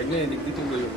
এদিক দিয়ে বইও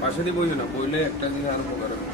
পাশে দিয়ে বইও না, বইলে একটা দিকে আরো উপকার হবে।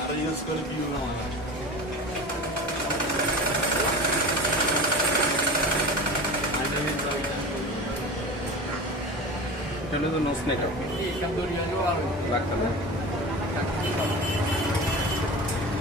আর ইউজ করে কি এটা হলো নো স্নেক আপ লাগতে না,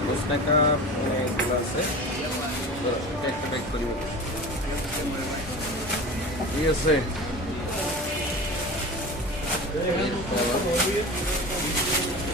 নো স্নেক আপ এগুলো আছে, একটা প্যাক করি ঠিক আছে।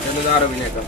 এটা আরবি নেকাপ,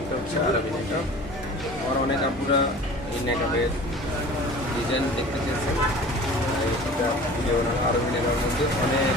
এটা হচ্ছে আরবি নেকাপ। আমার অনেক আপুরা এই নেকাপের ডিজাইন দেখতে চেয়েছেন, আরবি নেকাপের মধ্যে অনেক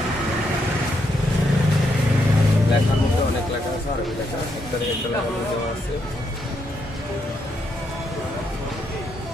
লেখার মধ্যে অনেক লেখা আছে, আরবি লেখা একটা লেখার মধ্যে আছে।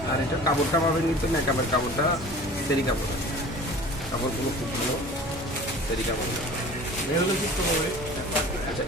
আর এটা কাপড়টা পাবেন কিন্তু নেকাপের কাপড়টা সেরি কাপড়, কাপড়গুলো খুব ভালো সেরি কাপড়। আচ্ছা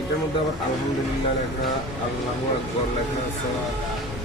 এটার মধ্যে আবার আলহামদুলিল্লাহ লেখা, আল্লাহু আকবার লেখা আছে,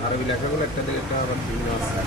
আরবি লেখাগুলো একটা থেকে একটা আবার ভিন্ন আছে।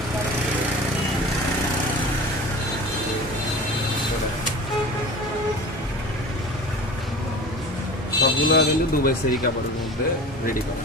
সবগুলো কিন্তু দুবাই সেরি কাপড়ের মধ্যে রেডি করা।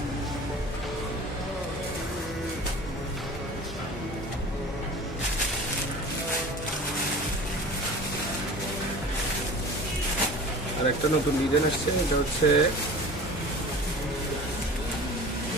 আর একটা নতুন ডিজাইন আসছে, এটা হচ্ছে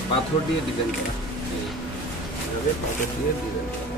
পাথর দিয়ে ডিজাইন করা, এইভাবে পাথর দিয়ে ডিজাইন করা।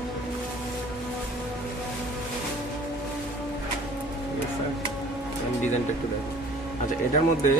ঠিক আছে, আমি ডিজাইনটা একটু দেখো। আচ্ছা এটার মধ্যে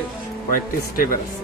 কয়েকটি স্টেপের আছে,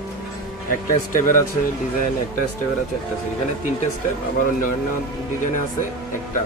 একটা স্টেপের আছে ডিজাইন, একটা স্টেপের আছে একটা, এখানে তিনটে স্টেপ, আবার অন্য অন্য ডিজাইনে আছে একটা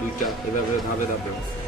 দুইটা, এভাবে ধাপে ধাপে আছে,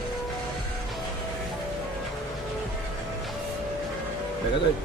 দেখা যায়।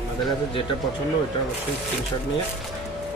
আমাদের কাছে যেটা পছন্দ ওইটা অবশ্যই স্ক্রিনশট নিয়ে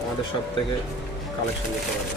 আমাদের সব থেকে কালেকশন দিতে পারবে।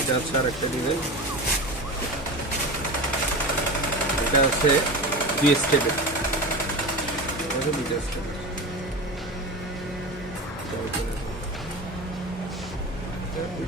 এটা হচ্ছে আর একটা ডিজাইন, এটা হচ্ছে দুই স্টেপের, দুইটা স্টেপ,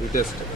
দুইটা স্টেপ।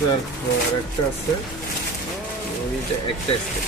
তারপর একটা আছে ওইটা একটা স্টেপ,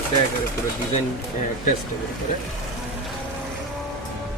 এটা একেবারে পুরো ডিজাইন একটা স্টেপের উপরে,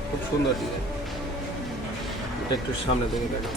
খুব সুন্দর ডিজাইন। এটা একটু সামনে থেকে দেখো,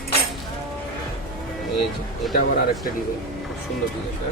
এই যে এটা আবার আরেকটা ডিজাইন, খুব সুন্দর ডিজাইনটা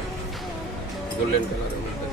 গোল্ডেন কালারের মধ্যে।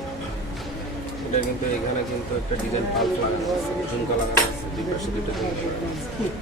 এটা কিন্তু এখানে কিন্তু একটা ডিজাইন পাল্প লাগানো আছে, ঝুমকা লাগানো আছে, দুই পাশে দুটো ঝুমকা লাগানো আছে।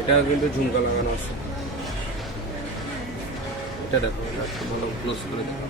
এটা কিন্তু ঝুমকা লাগানো আছে, এটা দেখো, এটা একটু ভালো ক্লোজ করে দেখো,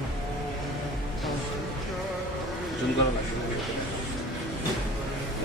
ঝুমকা লাগানো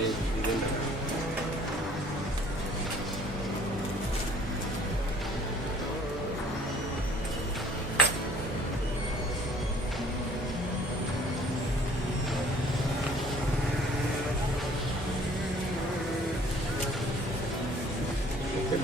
এই ডিজাইনটা।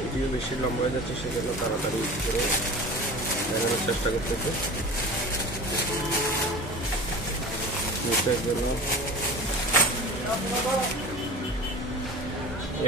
ভিডিও বেশি লম্বা হয়ে যাচ্ছে, সেজন্য তাড়াতাড়ি করে দেখানোর চেষ্টা করতেছে। নিচের জন্য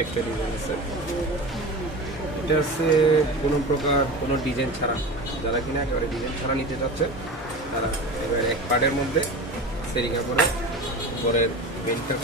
একটা ডিজাইন আছে, এটা হচ্ছে কোনো প্রকার কোনো ডিজাইন ছাড়া, যারা কিনা একেবারে ডিজাইন ছাড়া নিতে চাচ্ছে তারা এবার এক পার্টের মধ্যে সেরি কাপড়ে পরের বেল্টটা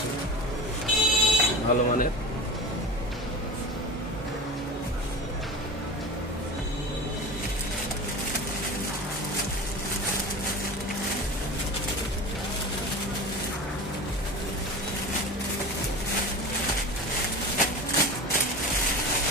ভালো মানের।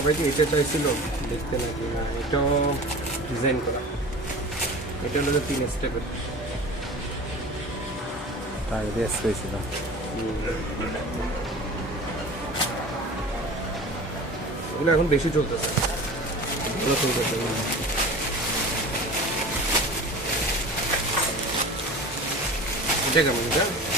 সবাই কি এটা চাইছিল দেখতে নাকি না, এটাও ডিজাইন করা, এটা হলো 3 স্টেপের, তাই বেশ হয়েছিল। এগুলো এখন বেশি চলতেছে, নতুন করতে হবে। এটা কেমন এটা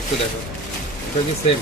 একটু দেখো, এটা কি সেম?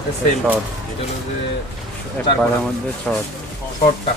এটা সেম Short. এটা হলো যে এক চার পাড়ার পাতা। মধ্যে শর্ট। শর্টটা,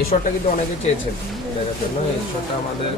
এই শর্টটা কিন্তু অনেকে চেয়েছেন দেখার জন্য। এই শর্টটা আমাদের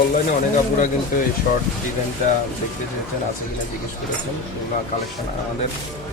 অনলাইনে অনেক আপুরা কিন্তু এই শর্ট ডিজাইনটা দেখতে চেয়েছেন, আছে কিনা জিজ্ঞেস করেছেন। এগুলো কালেকশন আমাদের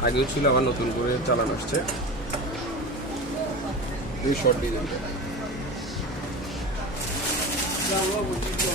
আগেও ছিল, আবার নতুন করে চালানো আসছে এই শর্ট ডিজাইনটা।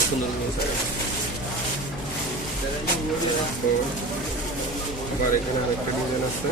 সুন্দর নিয়েছে। তো এবার এখানে আরেকটা ডিজাইন আছে,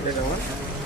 এটা কেমন?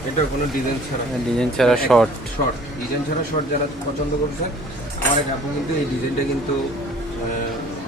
এটা কোনো ডিজাইন ছাড়া, ডিজাইন ছাড়া শর্ট। শর্ট ডিজাইন ছাড়া শর্ট যারা পছন্দ করছে, আমার এক আপু কিন্তু এই ডিজাইনটা কিন্তু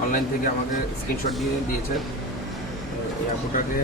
অনলাইন থেকে আমাকে স্ক্রিনশট দিয়ে দিয়েছে। এই আপুটাকে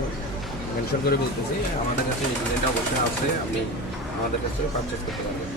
মেনশন করে বলতেছি, আমাদের কাছে এই ডিজাইনটা অবশ্যই আছে, আপনি আমাদের কাছ থেকে পারচেস করতে পারবেন।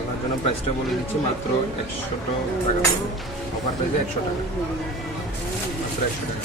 আমার জন্য প্রাইসটা বলে দিচ্ছি, মাত্র 100 টাকা পড়বে। অফার প্রাইসে 100 টাকা, মাত্র 100 টাকা।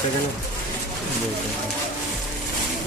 সেখানে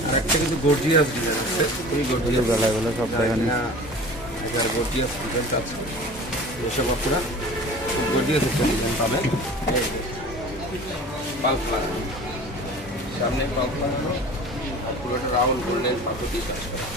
আর একটা কিন্তু গর্জিয়াস ডিজাইন আছে, এই গর্জিয়াস বেলাগুলো সব দেখেন। এবার গর্জিয়াস ডিজাইন আছে, এসব আপনারা খুব গর্জিয়াস একটা ডিজাইন পাবেন। পাল্প লাগানো, সামনে পাল্প লাগানো, আর পুরোটা রাউন্ড গোল্ডেন পাথর দিয়ে কাজ করা।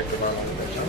একটু বানানো আছে।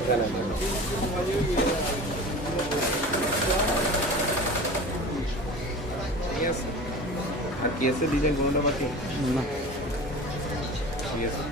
এখানে দেখো। ঠিক আছে, আর কি আছে ডিজাইন কোনোটা বাকি? না, ঠিক আছে,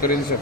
করে দিচ্ছ।